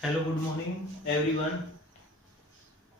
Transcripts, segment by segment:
Hello good morning everyone.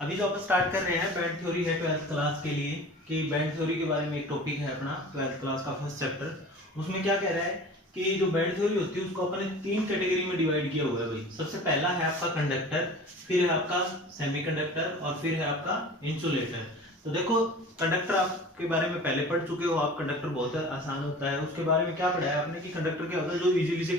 अभी जो अपन start कर रहे हैं बैंड थ्योरी है 12th क्लास के लिए कि बैंड थ्योरी के बारे में एक टॉपिक है अपना 12th क्लास का फर्स्ट चैप्टर। उसमें क्या कह रहा है कि जो बैंड थ्योरी होती है उसको अपन ने तीन कैटेगरी में डिवाइड किया हुआ है भाई। सबसे पहला है आपका कंडक्टर, फिर है आपका सेमीकंडक्टर और फिर है आपका इंसुलेटर। तो देखो कंडक्टर आपके बारे में पहले पढ़ चुके हो आप। कंडक्टर बहुत आसान होता है। उसके बारे में क्या पढ़ा है आपने कि कंडक्टर क्या होता है जो इजीली से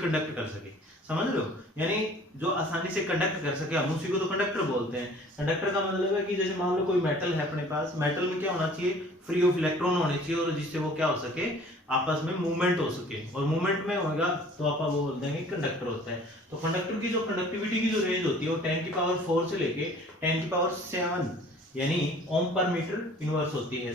कंडक्ट कर सके, समझ रहे हो, यानी जो आसानी से कंडक्ट कर सके, हम उसी को तो कंडक्टर बोलते हैं। कंडक्टर का मतलब है कि जैसे मान लो कोई मेटल है अपने पास, मेटल में क्या होना चाहिए, फ्री ऑफ इलेक्ट्रॉन होने चाहिए और जिससे वो क्या हो सके, आपस में मूवमेंट हो सके, और मूवमेंट में होगा तो आप वो बोल देंगे कंडक्टर होता है। तो कंडक्टर की जो कंडक्टिविटी की जो रेंज होती है वो 10⁴ से लेके 10⁷ यानी ओम पर मीटर इनवर्स होती है,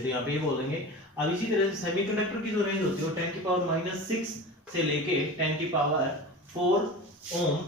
तो यहाँ पे ये बोलेंगे। अब इसी तरह से सेमीकंडक्टर की जो रेंज होती है वो 10⁻⁻⁶ से लेके 10⁴ ओम,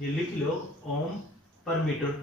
ये लिख लो, ओम पर मीटर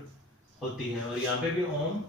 होती है, और यहाँ पे भी ओम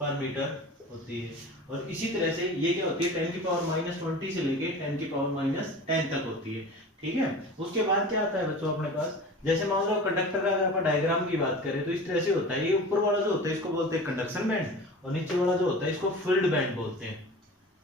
पर मीटर होती है। और इसी तरह से ये क्या होती है 10⁻20 से लेके 10⁻10 तक होती है, ठीक है। उसके बाद क्या आता है बच्चों अपने पास, जैसे मान लो कंडक्टर का अगर आप डायग्राम की बात करें तो इस तरह से होता है। ये ऊपर वाला जो होता है इसको बोलते हैं कंडक्शन बैंड, और नीचे वाला जो होता है इसको फील्ड बैंड बोलते हैं।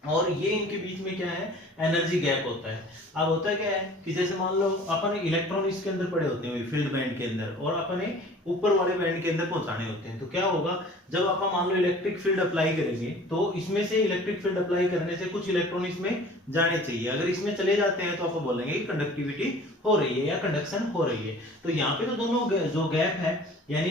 और ये इनके बीच में क्या है, एनर्जी गैप होता है। अब होता है क्या है कि जैसे मान लो अपन इलेक्ट्रॉन इसके अंदर पड़े होते हैं फील्ड बैंड के अंदर, और अपने ऊपर वाले बैंड के अंदर पहुंचाने होते हैं। तो क्या होगा, जब अपन मान लो इलेक्ट्रिक फील्ड अप्लाई करेंगे तो इसमें से इलेक्ट्रिक फील्ड अप्लाई करने से कुछ इलेक्ट्रॉन इसमें जाने चाहिए। अगर इसमें चले जाते हैं तो आप बोलेंगे कि कंडक्टिविटी हो रही है या कंडक्शन हो रही है। तो यहाँ पे तो दोनों जो गैप है यानी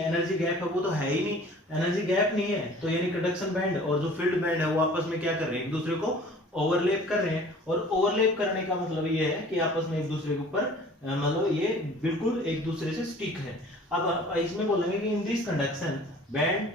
एनर्जी गैप है वो तो है ही नहीं, एनर्जी गैप नहीं है, तो यानी कंडक्शन बैंड और जो फील्ड बैंड है वो आपस में क्या कर रहे हैं, एक दूसरे को ओवरलैप कर रहे हैं। और ओवरलैप करने का मतलब ये है कि आपस में एक दूसरे के ऊपर मतलब ये बिल्कुल एक दूसरे से स्टिक है। अब इसमें बोलेंगे कि in this conduction band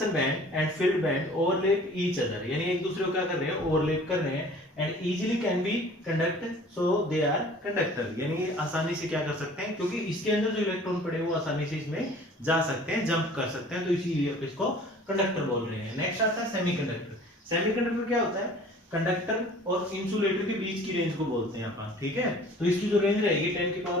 and field band overlap each other, यानी एक दूसरे को क्या कर रहे हैं, ओवरलैप कर रहे हैं। And easily can be conduct so they are conductor, यानी आसानी से क्या कर सकते हैं, क्योंकि इसके अंदर जो इलेक्ट्रॉन पड़े वो आसानी से इसमें जा सकते हैं, जंप कर सकते हैं, तो इसीलिए आप इसको कंडक्टर बोल रहे हैं। नेक्स्ट आता है सेमीकंडक्टर। सेमीकंडक्टर क्या होता है, कंडक्टर और इंसुलेटर के बीच की रेंज को बोलते हैं अपन, ठीक है। तो इसकी जो रेंज रहेगी 10⁻⁻⁶ और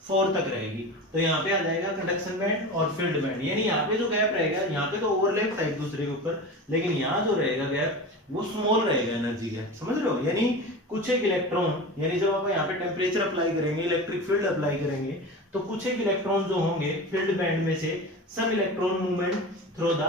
10⁴ तक रहेगी। तो यहाँ पे आ जाएगा कंडक्शन बैंड और फील्ड बैंड, यानी यहाँ पे जो गैप रहेगा, यहाँ पे तो ओवरलैप था एक दूसरे के ऊपर, लेकिन यहाँ जो रहेगा गैप वो स्मॉल रहेगा, एनर्जी गैप, समझ रहे हो, यानी कुछ एक इलेक्ट्रॉन, यानी जब आप यहाँ पे टेम्परेचर अप्लाई करेंगे, इलेक्ट्रिक फील्ड अप्लाई करेंगे, तो कुछ एक इलेक्ट्रॉन जो होंगे फील्ड बैंड में से, some electron movement through the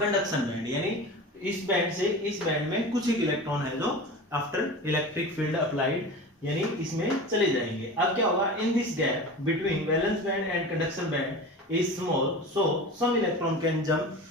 conduction band, यानी इस बैंड से इस बैंड में कुछ एक इलेक्ट्रॉन है जो आफ्टर इलेक्ट्रिक फील्ड अप्लाइड यानी इसमें चले जाएंगे। अब क्या होगा, in this gap between valence band and conduction band is small, so some electron can jump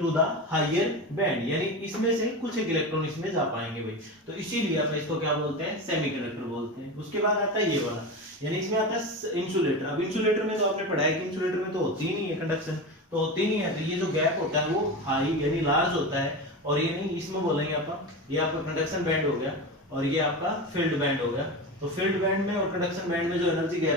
to the higher band, यानी इसमें से कुछ एक इलेक्ट्रॉन इसमें जा पाएंगे भाई। तो इसीलिए आप इसको क्या बोलते हैं, सेमीकंडक्टर बोलते हैं। उसके बाद आता है ये वाला, यानी इसमें आता है इंसुलेटर। अब इंसुलेटर में तो आपने पढ़ा है कि इंसुलेटर में तो होती ही नहीं है कंडक्शन, तो होती नहीं है, तो ये जो गैप होता है वो हाई यानी लार्ज होता है। और ये नहीं, इसमें बोलेंगे आप, ये आपका कंडक्शन बैंड हो गया और ये आपका फील्ड बैंड हो गया। तो फील्ड बैंड में और कंडक्शन बैंड में जो एनर्जी गैप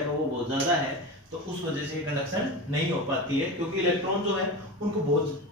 है वो बहुत ज्यादा है, तो उस वजह से कंडक्शन नहीं हो पाती है, क्योंकि इलेक्ट्रॉन जो है उनको बहुत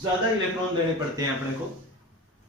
ज्यादा इलेक्ट्रॉन लेने पड़ते हैं अपने को,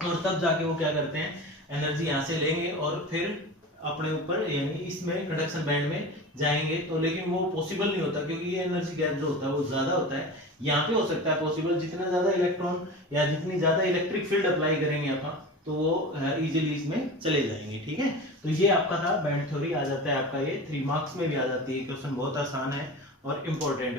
और तब जाके वो क्या करते हैं, एनर्जी यहाँ से लेंगे और फिर अपने ऊपर यानी इसमें कंडक्शन बैंड में जाएंगे। तो लेकिन वो पॉसिबल नहीं होता, क्योंकि ये एनर्जी गैप जो होता है वो ज्यादा होता है। यहाँ पे हो सकता है पॉसिबल, जितना ज्यादा इलेक्ट्रॉन या जितनी ज्यादा इलेक्ट्रिक फील्ड अप्लाई करेंगे अपन, तो वो इजीली इसमें चले जाएंगे, ठीक है। तो ये आपका था बैंड थ्योरी, आ जाता है आपका ये 3 मार्क्स में भी आ जाती है, क्वेश्चन बहुत आसान है और इम्पोर्टेंट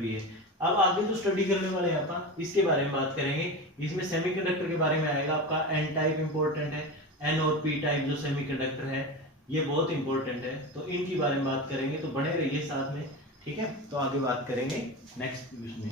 भी है। अब आगे जो स्टडी करने वाले हैं अपन इसके बारे में बात करेंगे। इसमें सेमीकंडक्टर के बारे में आएगा आपका, एन टाइप इंपॉर्टेंट है, एन और पी टाइप जो सेमीकंडक्टर है ये बहुत इंपॉर्टेंट है, तो इनके बारे में बात करेंगे, तो बने रहिए साथ में, ठीक है। तो आगे बात करेंगे नेक्स्ट में।